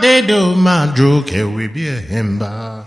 de do madro ke we be hemba.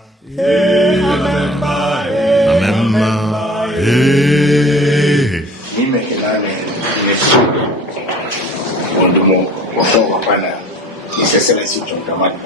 His Excellency John Dramani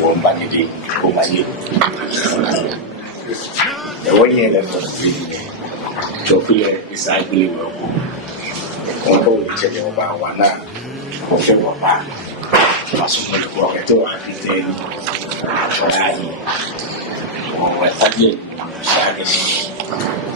Mannye, Mannye. The 1 year left of the Jopile is I believe although we check about one of the Wapa, must not walk at all. I think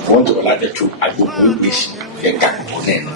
want to allow the truth. I will wish the cat on them.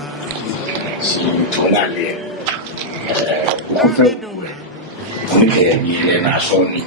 She told her, okay, and I saw me.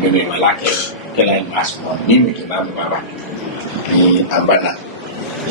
Maybe my lucky can I ask for me, making my Baba, me, Abana,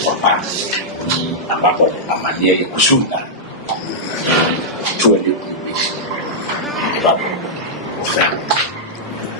Papa, me, Abapo, Mannye, Kusuna, to a new wish. Papa,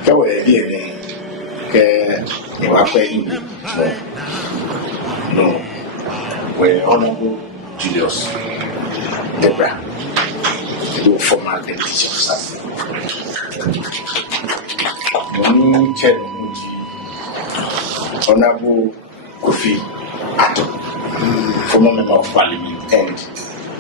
go away, you are playing. No, we're honorable Julius Debra. Do formal teachers. Honorable Kofi Ato, former member of Parliament and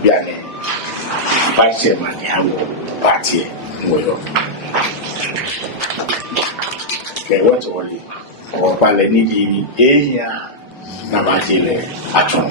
Biane, Vice Chairman Mahama Party in New York. Okay, what's only or Palenidi, Namatile Aton,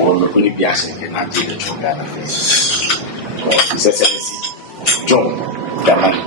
or Locally Biasing and Antile Chongana face. His Excellency John Dramani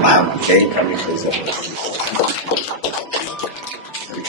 Mahama, coming president.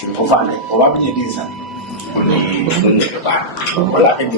Ovane, Ovabini Disa, only the bar, or laughing to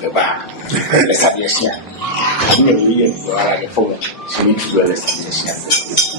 the bar, the Sadiasia. I'm a million for a phone, she needs to do a Sadiasia.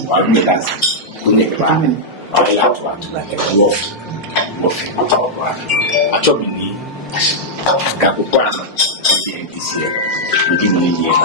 While we dance, we make a bar, or a loud one to like a wolf. I told me, Capuana, this year, we didn't need year.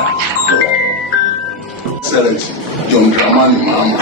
Excellency John Dramani Mahama.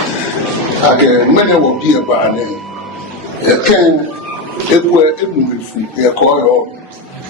Again, many will be about it. You can, if we're able to call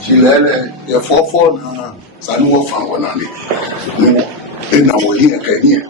she let a 4-4 Sanua from one on it. In our here, can hear.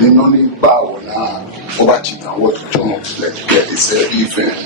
You know, bow now, watching and what to let you get this defense.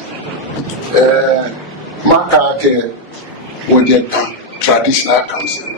Makake, what you traditional council.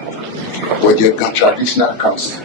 What you traditional council.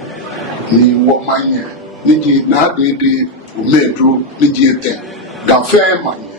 Ni what Mannye, Niji na baby, Umedru, Niji Gafe Mannye,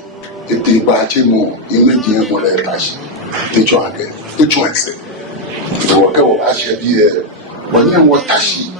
the Bachimo, Imagine Moletash, the Joanke, the Joanse. The worker will actually be when you were Tashi,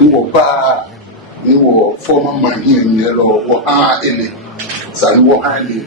you were bar, you were former Mannye in yellow, or any, San Wahani,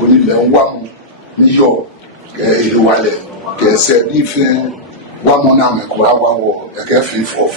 only the one, New York, Iluale, can say different one more name, Kwawa, a cafe for.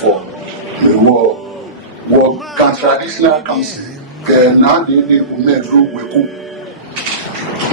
The war traditional council, now they made rule with who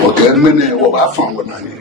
or get many of our family.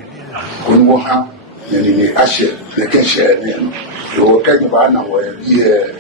When we have any ashes, they can share them. The worker of Anna were here,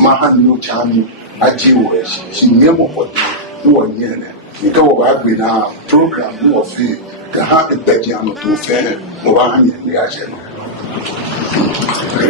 Mahan no charming, Ajiwas, she never put one year. You go back with our program, no of it, can have a Belgian to fair, no one in the Asian. When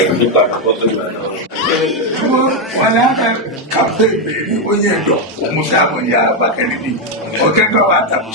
I have campaign, baby, when you go, almost have when you are back anything. Okay, go out of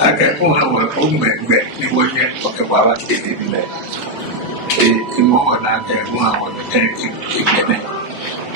I can go our home and back. You will get talk about it in the more than I can go out of the tank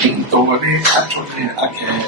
in Tori. Actually, I can.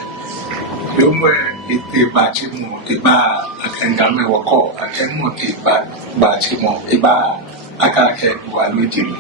You were it the Bachimo, the bar, I can come and walk off. I can motive Bachimo, the bar. I can't get one with you.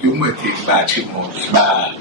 You might take Bachimo, the bar.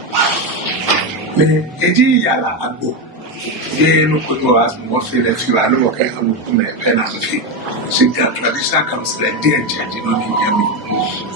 Eji yala ago. Ye no kuno as mo feel if you are no okay come penalty. Since traditional council and dear judge no ni yami.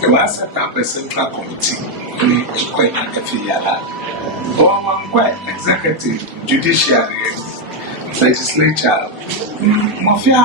The was set up a central committee. Ni quite a yala. Oh, quite executive, judiciary, legislature. Mafia.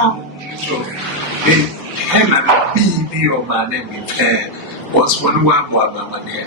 Him and be your man and fair was one Mannye.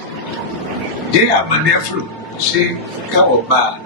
They are Mannye flu. She go back.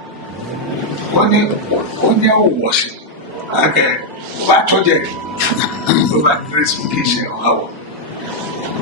When you wash it, okay, what told you about classification? How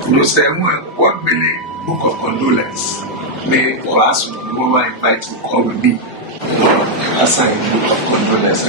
you say, what believe book of condolence. May or ask you, whoever invite you, call with me. I sign book of condolence.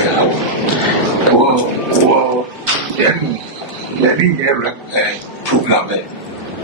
Then program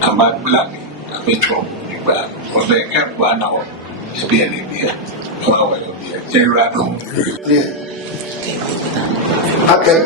come back black. I bet you, but they can't go now. Be an idea. Okay.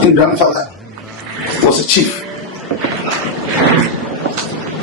His grandfather was a chief,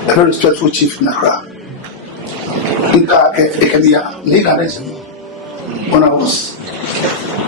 a very respectful chief in Accra. When I was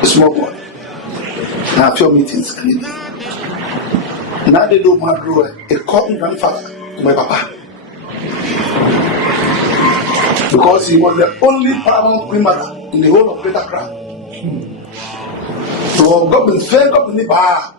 a small boy, and I had few meetings, and now they do my grow a called grandfather to my papa. Because he was the only paramount queen mother in the whole of Greater Accra. So God been fed up in the bar.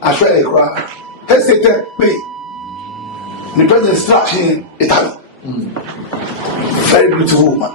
I swear a cry. Hesitate, pay. The president slapped him Italian. Very beautiful woman.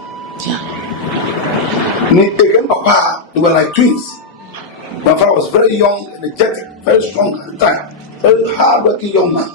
Again, Papa, they were like twins. My father was very young, energetic, very strong at the time. Very hard-working young man.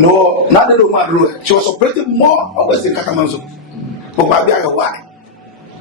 No, not the woman. She was operating more always in Kakamanzo. But why?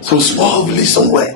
Some small village somewhere.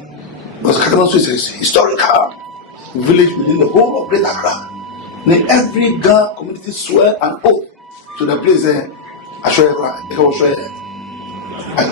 Because Kakamanzo is a historical village within the whole of Greater Accra. Every Ghana community swear an oath to the place there. I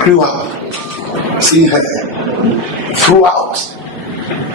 grew up seeing her throughout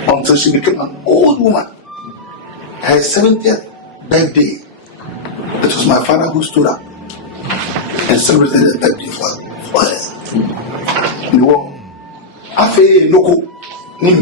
until she became an old woman. Her 70th birthday, it was my father who stood up and celebrated the birthday for her. You know, I feel local, me,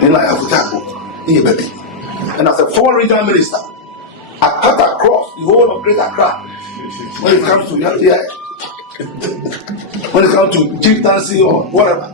and as a former regional minister, I cut across the whole of Greater Accra when it comes to when it comes to chieftaincy or whatever.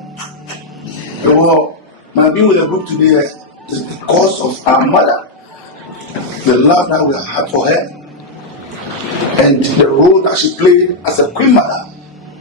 Well, my being with the group today is because of our mother, the love that we have had for her, and the role that she played as a queen mother.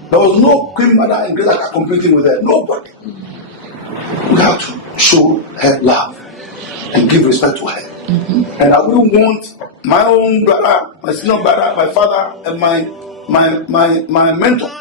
There was no queen mother in Greater Accra competing with her. Nobody. We have to show her love and give respect to her. And I wouldn't want my own brother, my senior brother, my father, and my mentor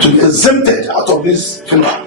to be exempted out of this funeral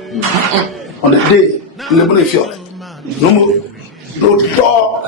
on the day in the morning field. No dog.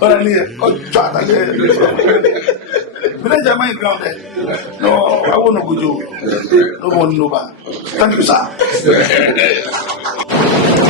But I need grounded. No, I won't know good. No one know bad. Thank you, sir.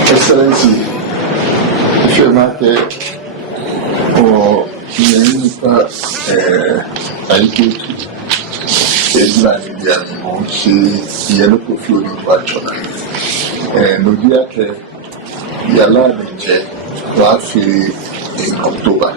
Excellency, if you're not there, or I think it's not India, she yellow coffee and Nodia, Yala in October.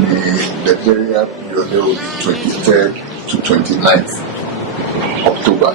The period period 23rd to 29th October.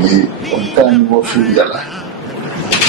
The on time of Yala.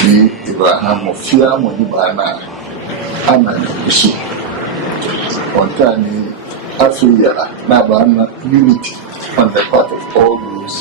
The Abraham of Fia Monibana Anna Bisu. On time Africa Nabana unity on the part of all those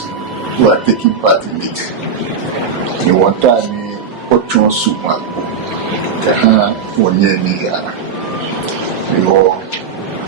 who are taking part in it. In one time, Ochon Suma, Kaha, Wonye Niara. You are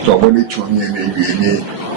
somebody Chonye,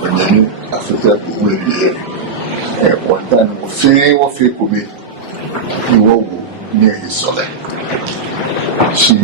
Wonye, Africa, and one time, of Fekumi, you are near his soul. She,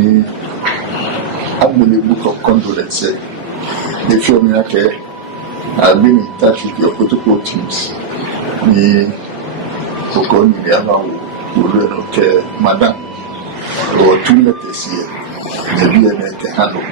I believe, book of condolence. If you're not there, I've been in touch with your protocol teams. Madam, or 2 letters here, maybe a handle.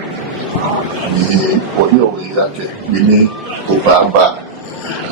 We need Obama,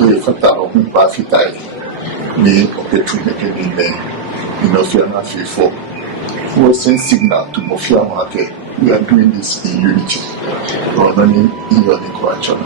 we fatal of Bafitai, me of the 2 letters in Ofiana 4. We send signal to Mofia Market. We are doing this in unity. Running in your equation.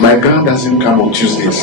My ground doesn't come on Tuesdays.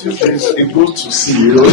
Tuesdays it goes to see you.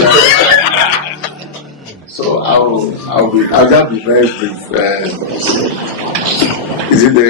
So I'll just be very brief. Is it the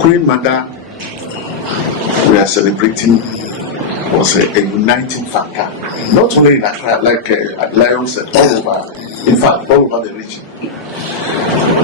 Queen Mother we are celebrating was a uniting factor, not only in Accra, like Lion said, all over, in fact, all over the region.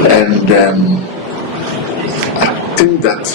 And I think that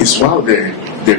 it's one of the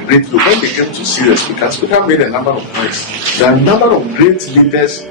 great, when they came to see the speaker made a number of points. There are a number of great leaders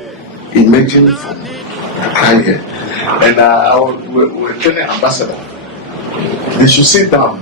emerging from Accra here. And we're telling ambassador, they should sit down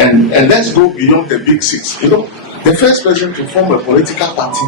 and let's go beyond the big six. You know, the first person to form a political party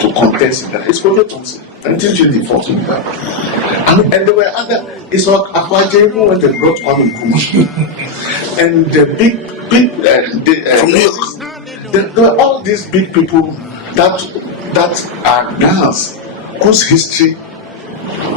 to contest in that is Kojo Thompson, 1924. I mean, and there were other, it's not Akwaje who went and brought Kwame Nkrumah. And the big there were all these big people that are Ghana's, whose history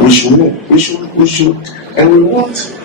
we should know. We should, and we want,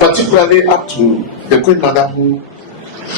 particularly up to the Queen Mother who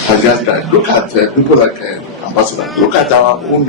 has just died. Look at people like Ambassador. Look at our own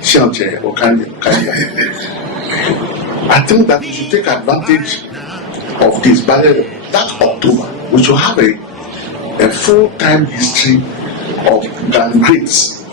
Shanche or Kanye. I think that we should take advantage of this. By that October, we should have a full-time history of Ghana greats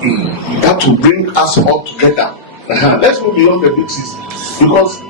that will bring us all together. Let's go beyond the big six, because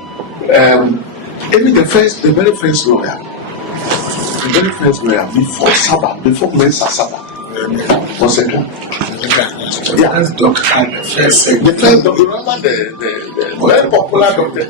even the very first lawyer before Sabah, before Mensa Sabah, was a Ghana. Yeah, that's Dr. The first doctor, remember the very popular doctor.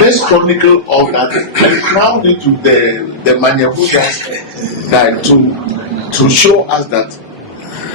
Let's chronicle all that and crown it to the Mannye who just died to show us that,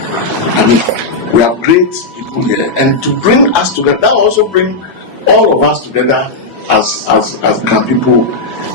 I mean, we have great people here, and to bring us together. That will also bring all of us together as Ghana people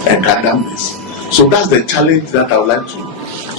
and Ghanaians. So that's the challenge that I would like to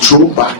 throw back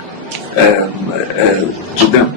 to them.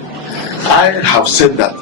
I have said that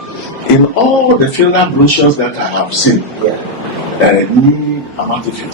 in all the funeral brochures that I have seen, new Amatifi,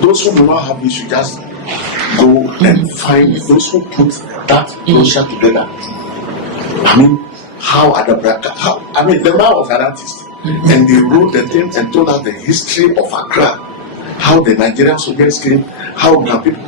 those who do not have this should just go and find those who put that brochure together. I mean, the man was an artist, and they wrote the things and told us the history of Accra, how the Nigerian soldiers came, how Ghana people.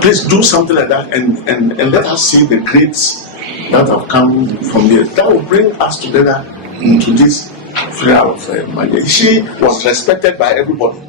Please do something like that and let us see the greats that have come from there. That will bring us together into this funeral of Mannye. She was respected by everybody,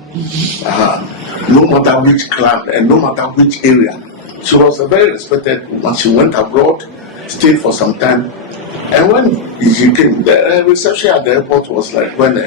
no matter which clan and no matter which area. She was a very respected woman. She went abroad, stayed for some time, and when she came, the reception at the airport was like when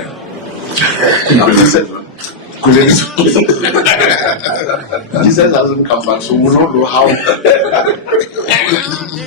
Jesus hasn't come back, so we don't know how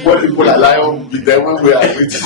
what people are lying with them when we are waiting.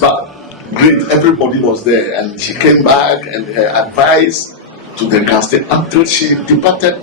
But great, everybody was there, and she came back and her advice to the Ghana state until she departed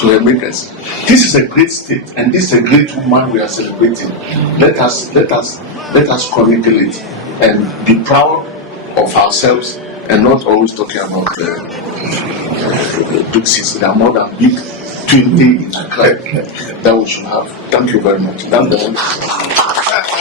to her makers. This is a great state, and this is a great woman we are celebrating. Let us chronicle it and be proud of ourselves, and not always talking about the big cities. There are more than big 20 in Accra that we should have. Thank you very much. I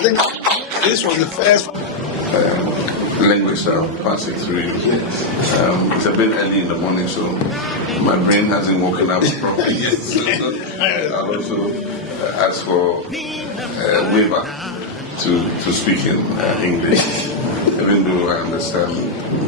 think this was the first language I'll pass it through. It's a bit early in the morning, so my brain hasn't woken up properly yet. I'll also ask for a waiver to speak in English, even though I understand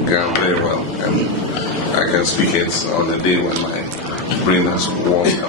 Ghana very well, and I can speak it on a day when my brain has warmed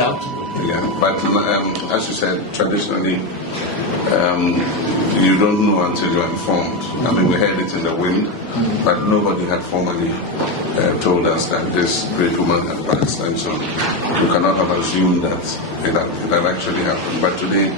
up. Yeah, but as you said, traditionally, you don't know until you're informed. I mean, we heard it in the wind, but nobody had formally told us that this great woman had passed, and so we cannot have assumed that it had actually happened. But today,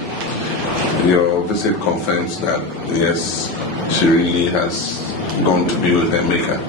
your visit confirms that, yes, she really has gone to be with her maker.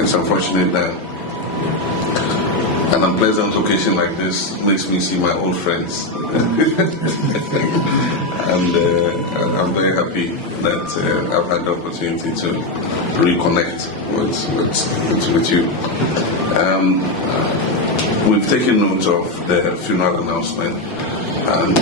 It's unfortunate that an unpleasant occasion like this makes me see my old friends. And I'm very happy that I've had the opportunity to reconnect with you. We've taken note of the funeral announcement, and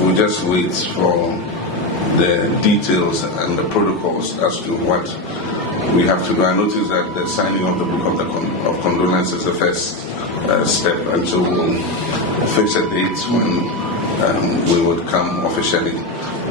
we'll just wait for the details and the protocols as to what we have to do. I noticed that the signing of the book of condolence is the first step, and so we'll fix a date when we would come officially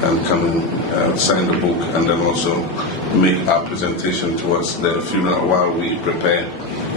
and come and sign the book, and then also make our presentation towards the funeral while we prepare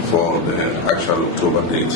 for the actual October date.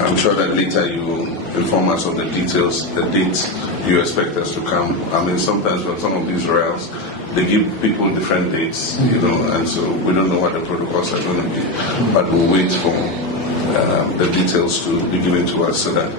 I'm sure that later you will inform us of the details, the dates you expect us to come. I mean, sometimes when some of these royals, they give people different dates, and so we don't know what the protocols are going to be, but we'll wait for the details to be given to us so that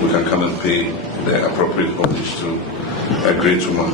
we can come and pay the appropriate homage to a great woman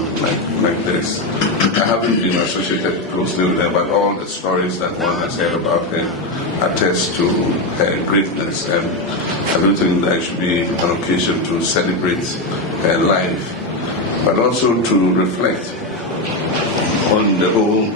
like this. I haven't been associated closely with her, but all the stories that one has heard about her attest to her greatness, and I don't think that should be an occasion to celebrate her life, but also to reflect on the whole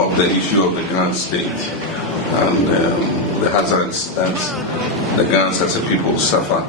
of the issue of the Ghana state and the hazards that the Ghanaians as a people suffer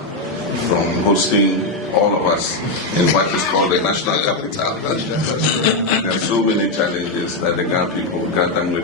from hosting all of us in what is called the national capital. There are so many challenges that the Ghana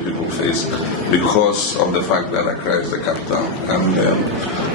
people face because of the fact that Accra is the capital. And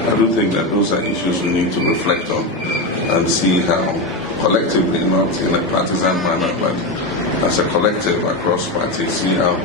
I do think that those are issues we need to reflect on and see how collectively, not in a partisan manner, but as a collective across parties, see how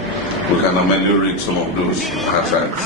we can ameliorate some of those hazards,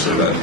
so that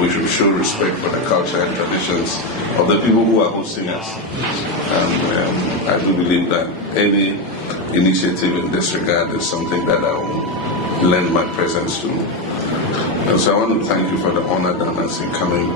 we should show respect for the culture and traditions of the people who are hosting us. And I do believe that any initiative in this regard is something that I will lend my presence to. And so I want to thank you for the honor done us in coming.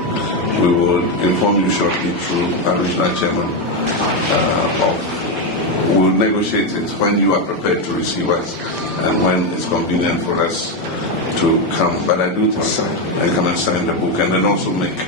We will inform you shortly through our regional chairman we'll negotiate it when you are prepared to receive us and when it's convenient for us to come. But I do think and come and sign the book and then also make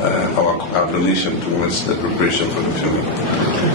our donation towards the preparation for the funeral.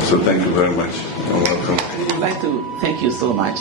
So thank you very much and welcome. I'd like to thank you so much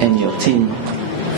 and your team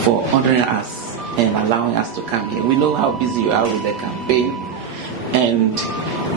for honoring us and allowing us to come here. We know how busy you are with the campaign, and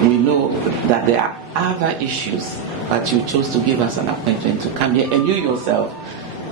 we know that there are other issues, but you chose to give us an appointment to come here, and you yourself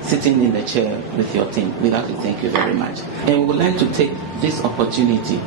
sitting in the chair with your team. We'd like to thank you very much. And we would like to take this opportunity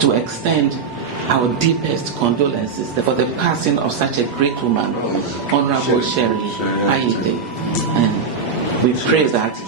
to extend our deepest condolences for the passing of such a great woman, Honorable Sherry Ayide. And we pray that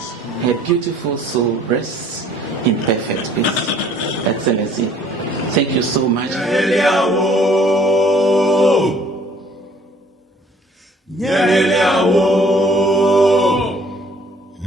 her beautiful soul rests in perfect peace. Excellency, thank you so much.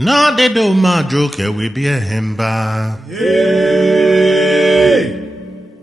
Na de do ma joke we be a hemba.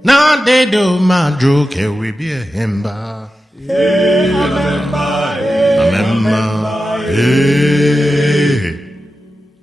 Na de do ma joke we be a hemba. Amemba.